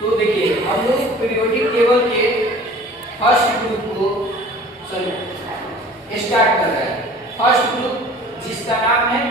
तो देखिए हम लोग पीरियोडिक टेबल के फर्स्ट ग्रुप को स्टार्ट कर रहे हैं। फर्स्ट ग्रुप जिसका नाम है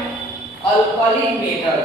अल्कली मेटल,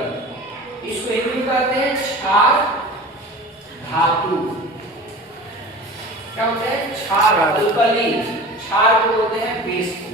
इसको हिंदी में कहते हैं क्षार धातु। क्या होता है? क्षार। अल्कली, क्षार को बोलते हैं बेस को,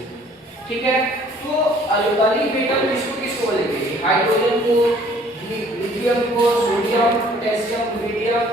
ठीक है। तो अल्कली मेटल किसको किसको बोलेंगे? हाइड्रोजन को, लिथियम को, सोडियम, पोटेशियम, रुबिडियम,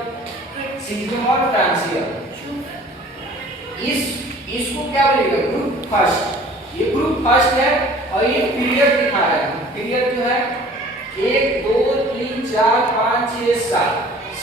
सीजियम और फ्रांसियम। इसको क्या बोलेगा? Group first. ये ग्रुप फर्स्ट है और ये पीरियड दिखा रहा है। पीरियड जो है 1 2 3 4 5 6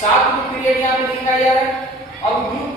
7 को पीरियड यहाँ पे दिखाया जा रहा है। अब ग्रुप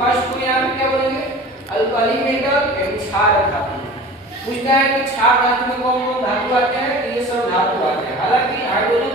फर्स्ट को यहाँ पे क्या बोलेंगे? अल्कली मेटल, क्षार धातु। पूछता है कि क्षार धातु में कौन कौन धातु आते हैं? तो ये सब धातु आते हैं। हालांकि हाइड्रोजन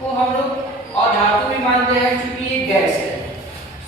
को हम लोग अधातु भी मानते हैं क्योंकि ये गैस है।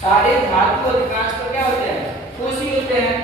सारे धातु अधिकांश पर क्या होते हैं? ठोस ही होते हैं।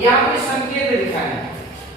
यहाँ पे संकेत दिखाए हैं।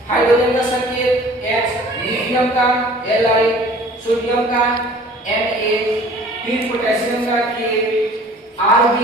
हाइड्रोजन का संकेत H, लिथियम का Li, सोडियम का Na, फिर पोटेशियम का K, Rb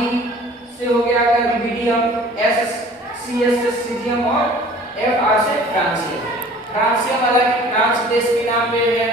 से हो गया का रुबिडियम, Cs से सीजियम और Fr से फ्रांसियम। फ्रांसियम हालांकि फ्रांस देश के नाम पे है,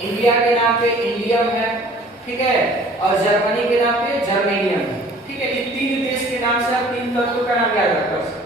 इंडिया के नाम पे इंडियम है, ठीक है, और जर्मनी के नाम पे जर्मेनियम है, ठीक है। इस तीन देश के नाम से आप तीन तत्वों का नाम याद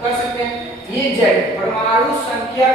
कर सकते हैं। ये जेड परमाणु संख्या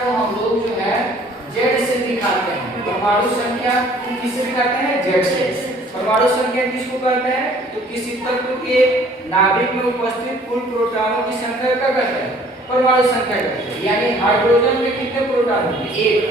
को हम लोग जो है जेड से दिखाते हैं। परमाणु संख्या किससे दिखाते हैं? जेड से। परमाणु संख्या किसको कहते हैं? तो किसी तत्व के नाभिक में उपस्थित कुल प्रोटॉनों की संख्या का कहते हैं? परमाणु संख्या कहते हैं। यानी हाइड्रोजन में कितने प्रोटॉन होंगे? 1।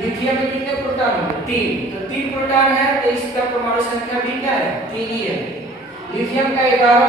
लिथियम में कितने प्रोटॉन होंगे? 3। तो 3 प्रोटॉन है तो इसका परमाणु संख्या भी क्या है? 3 ही है। लिथियम का 11,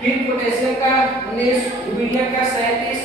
फिर पोटेशियम का 19, रुबिडियम का 37,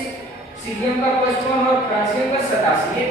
सीजियम का 55 और फ्रांसियम का 87।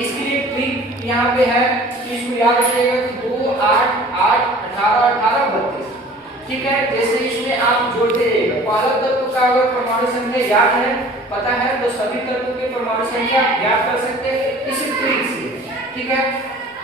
इसके लिए ट्रिक यहाँ पे है, इसको याद रखिएगा कि 2 8 8 18 18 32, ठीक है। जैसे इसमें आप जोड़ते रहिएगा। पहला तत्व का अगर परमाणु संख्या याद है, पता है, तो सभी तत्वों के परमाणु संख्या याद कर सकते हैं इस ट्रिक से, ठीक है।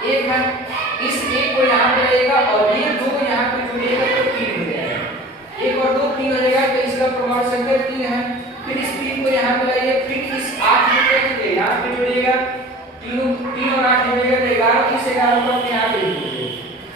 एक है, इस एक को यहाँ पे रहेगा और ये 2 यहाँ पे जुड़ेगा तो 3 हो जाएगा। 1 और 2 3 हो जाएगा तो इसका परमाणु संख्या 3 है। फिर इस 3 को यहाँ पे लाइए, फिर इस 8 को यहाँ पे जोड़िएगा, 3 और 8 जोड़िएगा तो 11, इस 11 को यहाँ पे जोड़िए,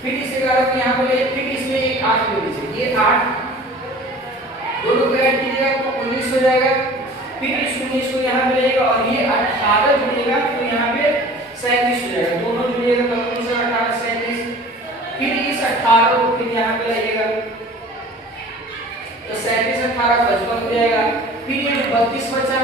फिर इस 11 को यहाँ पे लाइए, फिर इसमें एक 8 जोड़ दीजिए, ये 8 दोनों को ऐड कीजिएगा तो 19 हो जाएगा। फिर इस 19 को यहाँ पे लाइएगा और ये 18 जोड़िएगा तो यहाँ पे 37 हो जाएगा। दोनों जोड़िएगा तो 19 और 18 37। फिर इस 18 को फिर यहाँ पे लाइएगा तो 37 18 55 हो जाएगा। फिर ये 32 बचा,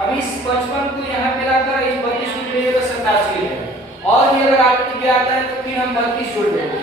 अब इस 55 को यहाँ पे लाकर इस 32 को जोड़िएगा तो 87 हो जाएगा। और भी अगर आपको भी आता है तो फिर हम 32 जोड़ देंगे।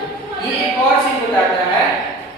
ये एक और चीज बताता है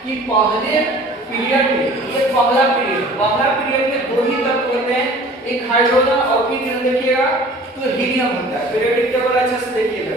कि पहले पीरियड में, ये पहला पीरियड में 2 ही तत्व होते हैं, एक हाइड्रोजन और फिर देखिएगा तो हीलियम होता है। पीरियोडिक टेबल अच्छा से देखिएगा।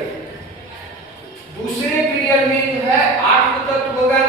दूसरे पीरियड में जो है 8 तत्व होगा,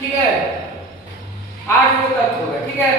ठीक है, 8 तत्व होगा, ठीक है।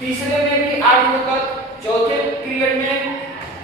तीसरे में भी 8 तत्व, चौथे पीरियड में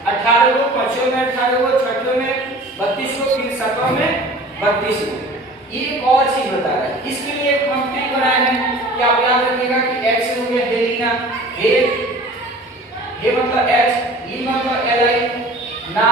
18 को, पांचवें में 18 को, छठवें में 32 को, फिर सातवें में 32 को। ये एक और चीज बता रहा है। इसके लिए एक हम ट्रिक बनाए हैं कि आप याद रखिएगा कि H से हो गया हेलिना, हे मतलब H, E मतलब Li, ना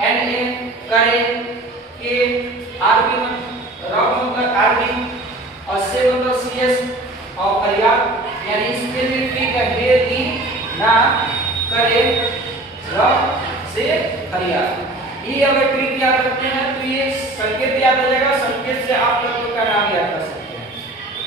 Na, करे, K, Rb मतलब Rb और से मतलब Cs और पर्याप्त, यानी इसके लिए ट्रिक है हे, ली, ना, करे, र से पर्याप्त। ये अगर ट्रिक याद रखते हैं तो ये संकेत याद आ जाएगा, संकेत से आप तत्व का नाम याद कर सकते हैं,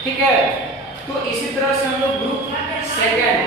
ठीक है। तो इसी तरह से हम लोग ग्रुप सेकंड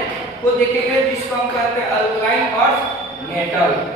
को देखेंगे जिसको हम कहते हैं अल्कलाइन और मेटल।